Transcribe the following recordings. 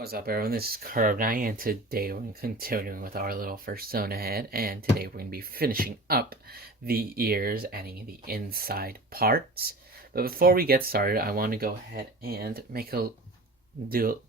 What's up, everyone? This is Curved Eye, and today we're continuing with our little Fursona head, and today we're going to be finishing up the ears, adding the inside parts. But before we get started, I want to go ahead and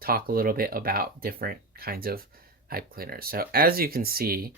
talk a little bit about different kinds of pipe cleaners. So as you can see,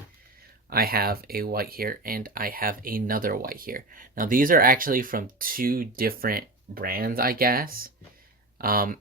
I have a white here, and I have another white here. Now these are actually from two different brands, I guess.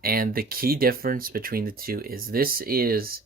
And the key difference between the two is this is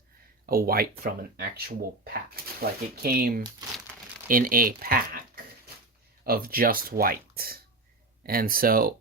a white from an actual pack. Like it came in a pack of just white. And so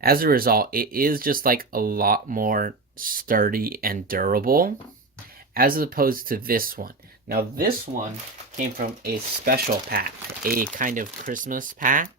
as a result, it is just like a lot more sturdy and durable as opposed to this one. Now this one came from a special pack, a kind of Christmas pack.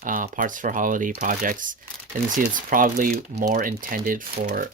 Parts for holiday projects. And you see it's probably more intended for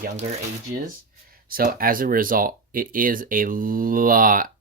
younger ages. So as a result, it is a lot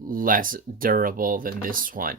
less durable than this one.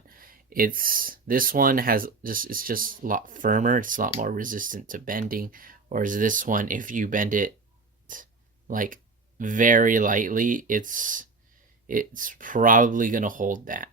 This one it's just a lot firmer. It's a lot more resistant to bending. Whereas this one, if you bend it like very lightly, it's probably gonna hold that.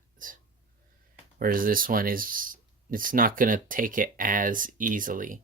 Whereas this one it's not going to take it as easily.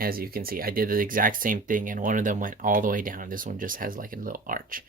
As you can see, I did the exact same thing, and one of them went all the way down. This one just has like a little arch.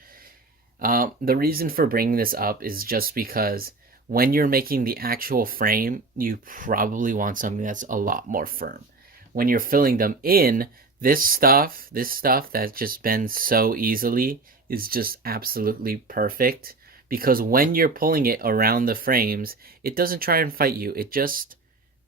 The reason for bringing this up is just because when you're making the actual frame, you probably want something that's a lot more firm. When you're filling them in, this stuff that just bends so easily is just absolutely perfect. Because when you're pulling it around the frames, it doesn't try and fight you. It just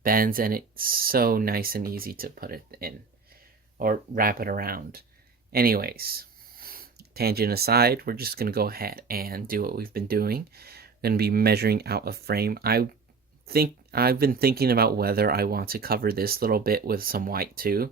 bends, and it's so nice and easy to put it in or wrap it around. Anyways, tangent aside, we're just going to go ahead and do what we've been doing. We're going to be measuring out a frame. I've been thinking about whether I want to cover this little bit with some white too.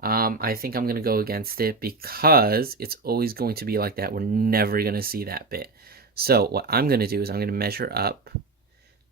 I think I'm going to go against it because it's always going to be like that. We're never going to see that bit. So what I'm going to do is I'm going to measure up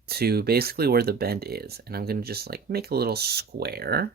to basically where the bend is. And I'm going to just like make a little square.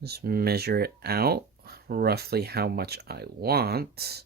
Just measure it out roughly how much I want.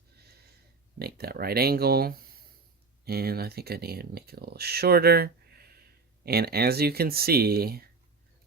Make that right angle. And I think I need to make it a little shorter. And as you can see,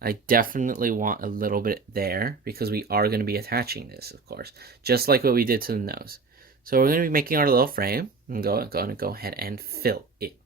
I definitely want a little bit there because we are going to be attaching this, of course. Just like what we did to the nose. So we're going to be making our little frame. I'm going to go ahead and fill it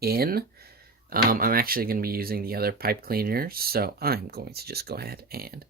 in. I'm actually going to be using the other pipe cleaner, so I'm going to just go ahead and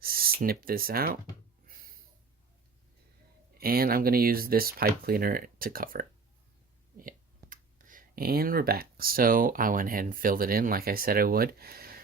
snip this out. And I'm going to use this pipe cleaner to cover it. Yeah. And we're back. So I went ahead and filled it in like I said I would.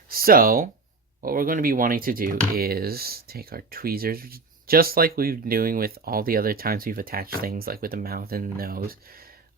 So what we're going to be wanting to do is take our tweezers, just like we've been doing with all the other times we've attached things, like with the mouth and the nose.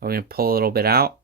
We're going to pull a little bit out,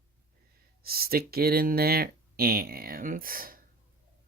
stick it in there, and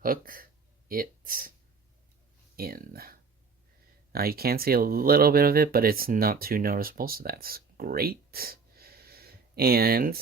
hook it in. Now you can see a little bit of it, but it's not too noticeable, so that's great. And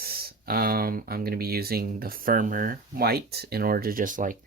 I'm going to be using the firmer white in order to just like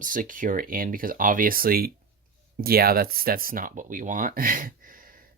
secure it in, because obviously, yeah, that's not what we want.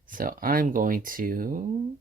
So I'm going to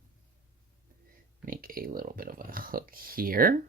make a little bit of a hook here.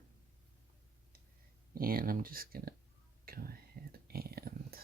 And I'm just going to go ahead and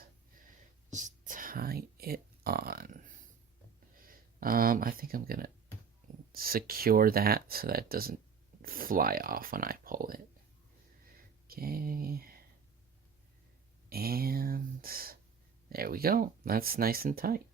just tie it on. I think I'm going to secure that so that it doesn't fly off when I pull it. Okay. And there we go. That's nice and tight.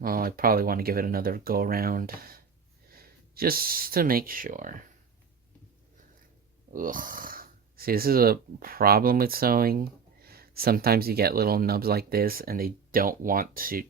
Well, I probably want to give it another go around just to make sure. Ugh. See, this is a problem with sewing. Sometimes you get little nubs like this and they don't want to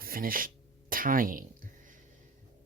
finish tying.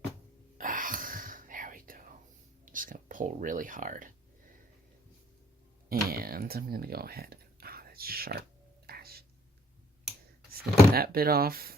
Ugh, there we go. Just gonna pull really hard. And I'm gonna go ahead. That's sharp. Snip that bit off.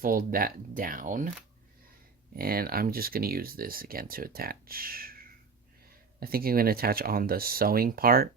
Fold that down. And I'm just gonna use this again to attach. I think I'm gonna attach on the sewing part,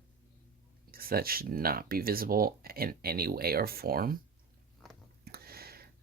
because that should not be visible in any way or form.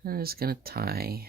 I'm just gonna tie.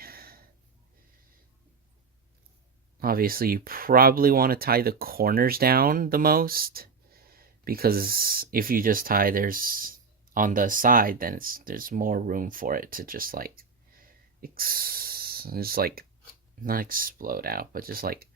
Obviously, you probably want to tie the corners down the most, because if you just tie there's on the side, then there's more room for it to just like just like not explode out, but just like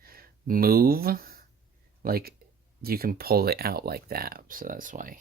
move. Like you can pull it out like that. So that's why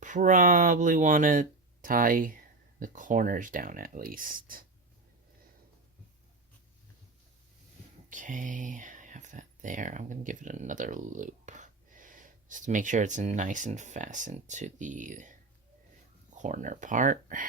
probably want to tie the corners down at least. Okay, I have that there. I'm going to give it another loop just to make sure it's nice and fastened to the corner part. There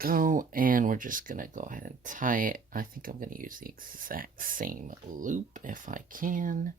we go, and we're just going to go ahead and tie it. I think I'm going to use the exact same loop if I can.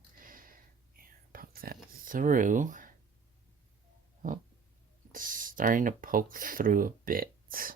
Poke that through. Oh, it's starting to poke through a bit,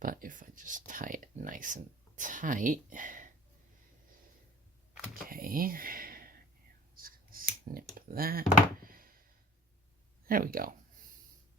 but if I just tie it nice and tight. Okay, just gonna snip that. There we go.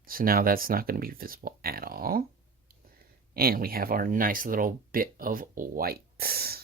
So now that's not going to be visible at all. And we have our nice little bit of white.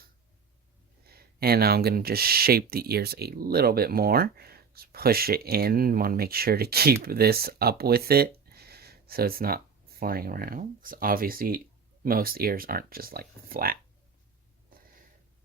And now I'm going to just shape the ears a little bit more. Just push it in. Want to make sure to keep this up with it so it's not flying around. Because obviously most ears aren't just like flat,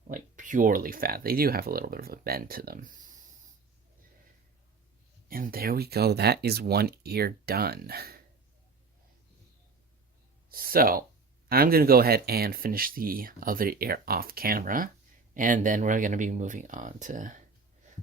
like purely fat. They do have a little bit of a bend to them. And there we go. That is one ear done. So I'm going to go ahead and finish the other ear off camera. And then we're going to be moving on to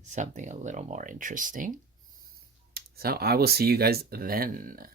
something a little more interesting. So I will see you guys then.